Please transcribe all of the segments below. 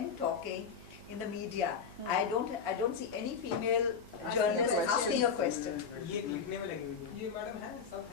men talking in the media. I don't see any female journalist asking a question.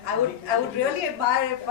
I would really admire if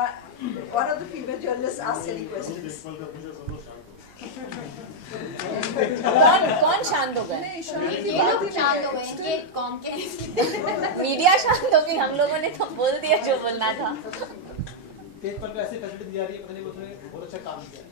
one of the female journalists asked any questions. कौन शांत हो गए? ये लोग शांत हो गए, इनके कॉम के मीडिया शांत हो गई, हम लोगों ने तो बोल दिया जो बोलना था। तेजपाल को ऐसे फैसिलिटी दी जा रही है, पता नहीं उसने बहुत अच्छा काम किया है।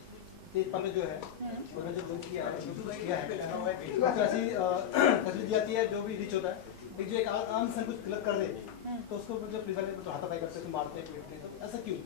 तेजपाल में जो है उन्होंने जो बंद किया है उसको ऐसी फैसिलिटी दी जाती है जो भी रीच होता है, एक जो एक आम सन कुछ गलत कर दे तो उसको मतलब प्रिवेंट तो हाथापाई करते हैं, तो मारते हैं, पीटते हैं, तो ऐसा क्यों?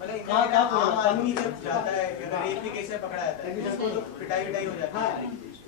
आदमी जब जाता है, अगर रेप के केस में पकड़ा जाता है तो पिटाई हो जाती है।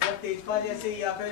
जब तेजपाल जैसे या फिर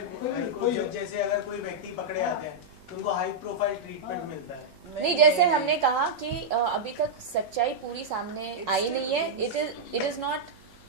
कोई जैसे अगर कोई व्यक्ति पकड़े जाते हैं तो उनको हाई प्रोफाइल ट्रीटमेंट मिलता है। नहीं, जैसे हमने कहा कि अभी तक सच्चाई पूरी सामने आई नहीं है। It is not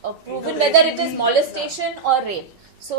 proven whether it is molestation or rape, so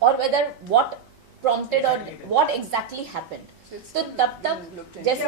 or whether what prompted or what exactly happened. तो तब तक जैसे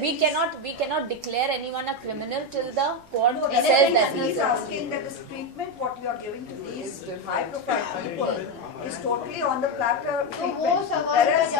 we cannot declare anyone a criminal till the court says that he is asking that this treatment what you are giving to these high profile people is totally on the platter treatment. Whereas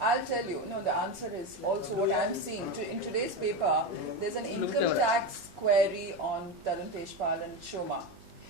I'll tell you. No, the answer is also what I'm seeing. In today's paper, there's an income tax query on Tarun Tejpal and Shoma.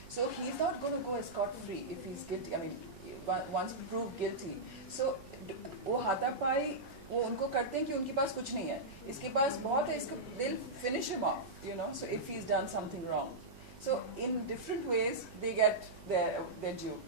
So he's not going to go scot-free if he's guilty. I mean, once proved guilty. So वो हाथापाई वो उनको करते हैं कि उनके पास कुछ नहीं है, इसके पास बहुत है, इसको they'll finish him off, you know. So if he's done something wrong, so in different ways they get their due.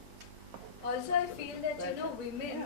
Also, I feel that women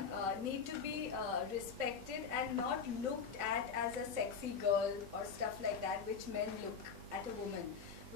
need to be respected and not looked at as a sexy girl or stuff like that, which men look at a woman.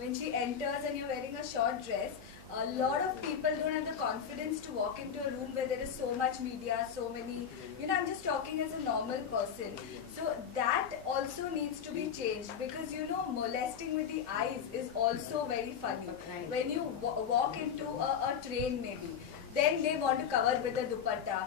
When she enters and you're wearing a short dress, a lot of people don't have the confidence to walk into a room where there is so much media, so many, I'm just talking as a normal person. So that also needs to be changed, because molesting with the eyes is also very funny. When you walk into a train maybe, then they want to cover with a dupatta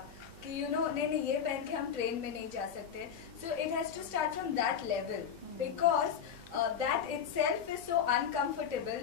कि नहीं ये पहन के हम train में नहीं जा सकते. So it has to start from that level, because that itself is so uncomfortable.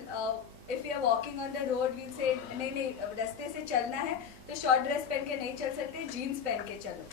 If we are walking on the road, we'll say नहीं रास्ते से चलना है तो शॉर्ट ड्रेस पहन के नहीं चल सकते, जीन्स पहन के चलो.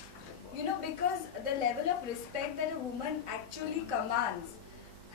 Because the level of respect that a woman actually commands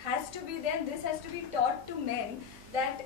has to be there. This has to be taught to men, that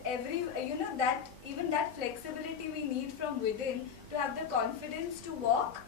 that even that flexibility we need from within to have the confidence to walk,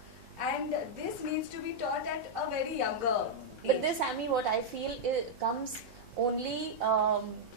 and this needs to be taught at a very younger age. But this, what I feel comes only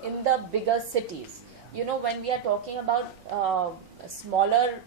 in the bigger cities. When we are talking about smaller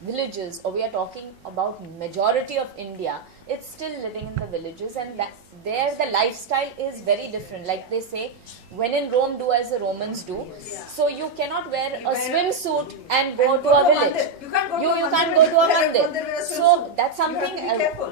villages, or we are talking about majority of India, it's still living in the villages, and there the lifestyle is very different. Like they say, when in Rome, do as the Romans do. So you cannot wear a swimsuit and go to a village. You can't go to a mandir. So that's something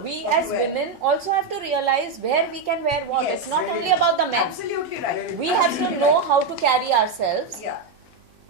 we as women also have to realize, where we can wear what. It's not only about the men. Absolutely right. We have to know how to carry ourselves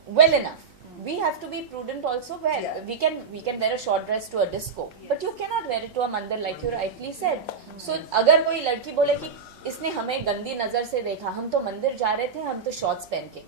well enough. We have to be prudent also. Where we can wear a short dress to a disco, but you cannot wear it to a mandir, like you rightly said. So अगर कोई लड़की बोले कि इसने हमें गंदी नजर से देखा, हम तो मंदिर जा रहे थे, हम तो शॉर्ट्स पहन के,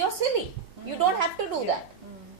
you're silly. You don't have to do that.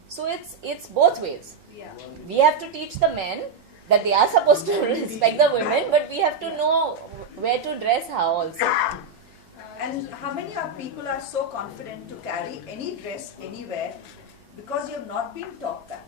So it's both ways. We have to teach the men that they are supposed to respect the women, but we have to know where to dress how also. And how many of people are so confident to carry any dress anywhere? Because you have not been taught that.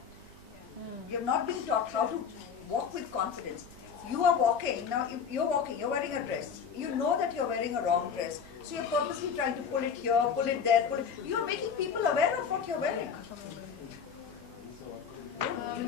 You have not been taught how to walk with confidence. You are walking, now if you're walking, you're wearing a dress. You know that you're wearing a wrong dress. So you're purposely trying to pull it here, pull it there, you're making people aware of what you're wearing.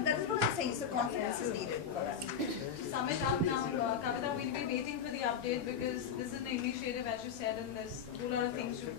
That is what I'm saying, so confidence is needed for that. To sum it up now, Kavita, we'll be waiting for the update, because this is an initiative, as you said, and there's a whole lot of things to do.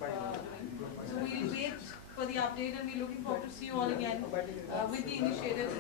So we'll wait for the update, and we're looking forward to see you all again with the initiative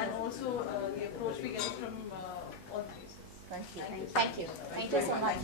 and also the approach we get from all places. Thank you. Thank you. Thank you so much.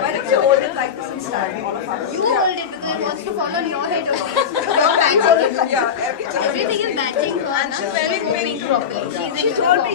Why don't you hold it like this and stand? You hold it because it wants to fall on your head only. Your hands only Yeah, Everything is matching her. And she's wearing pink properly. She told me,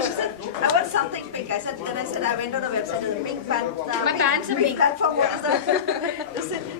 she said, I want something pink. I said, I went on the website, there's a pink pant. My pants are pink. Platform, what is that?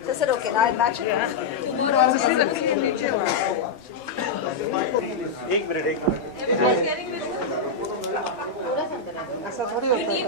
So I said, okay, now I'll match it. एक minute Everyone's getting this. ऐसा थोड़ी होता है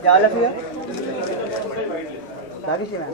क्या लग रहा है दादी जी ma'am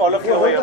all of you over here.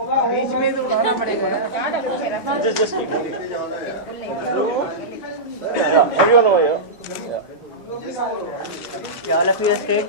बीच में तो उठाना पड़ेगा Just keep it. Yeah, everyone over here. क्या लग रहा है state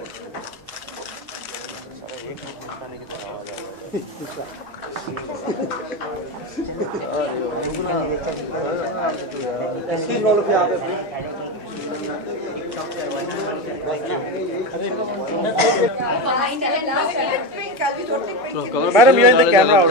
Madam, you are in the camera.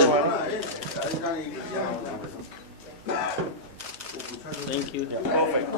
Thank you. Perfect.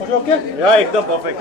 Are you okay? Yeah, एकदम perfect.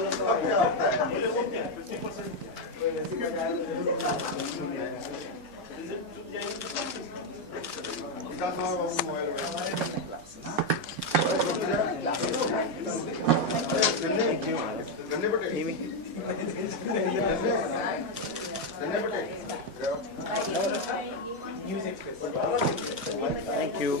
Thank you.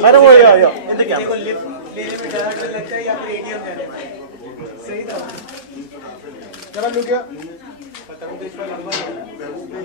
Madam, over here, in the camera. Madam, look here.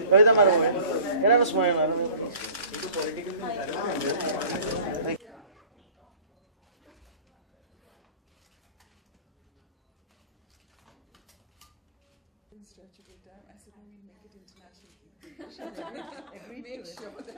Where is the madam? Can I have a smile, madam? Thank you. Stretchable time. I said, no, we'll make it international. Make sure that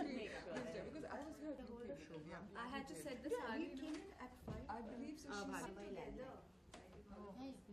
we because I was here I had to set the sari. I believe so.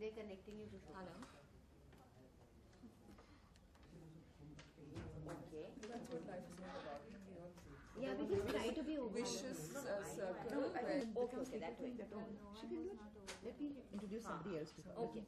They're connecting you to Hello. That's what life is all about. Yeah, we just try to be open. Vicious circle. Okay, that way. She can do it. Let me introduce somebody else to her. Okay.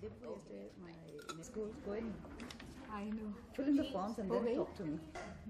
Day before yesterday, my school, go in, I know. fill in the forms and then talk to me.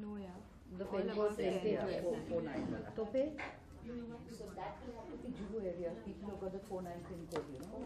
No, yeah. The pin code is 49. Tope? So that will have to be Juhu area. People who got the 49 pin code, you know.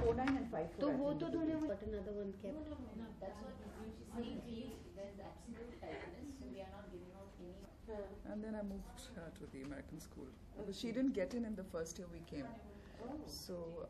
49 and 54. So वो तो उन्होंने got another one kept. That's what usually see. There's absolute tightness, so we are not giving out any. And then I moved her to the American school. But she didn't get in the first year we came. So,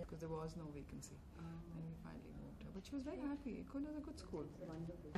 because there was no vacancy. And we finally moved her. But she was very happy. Kona is a good school.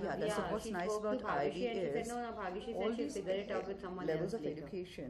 Yeah, that's what's nice about IB is She said, no, Bhagish, she said she figured it out with someone levels else of later. education.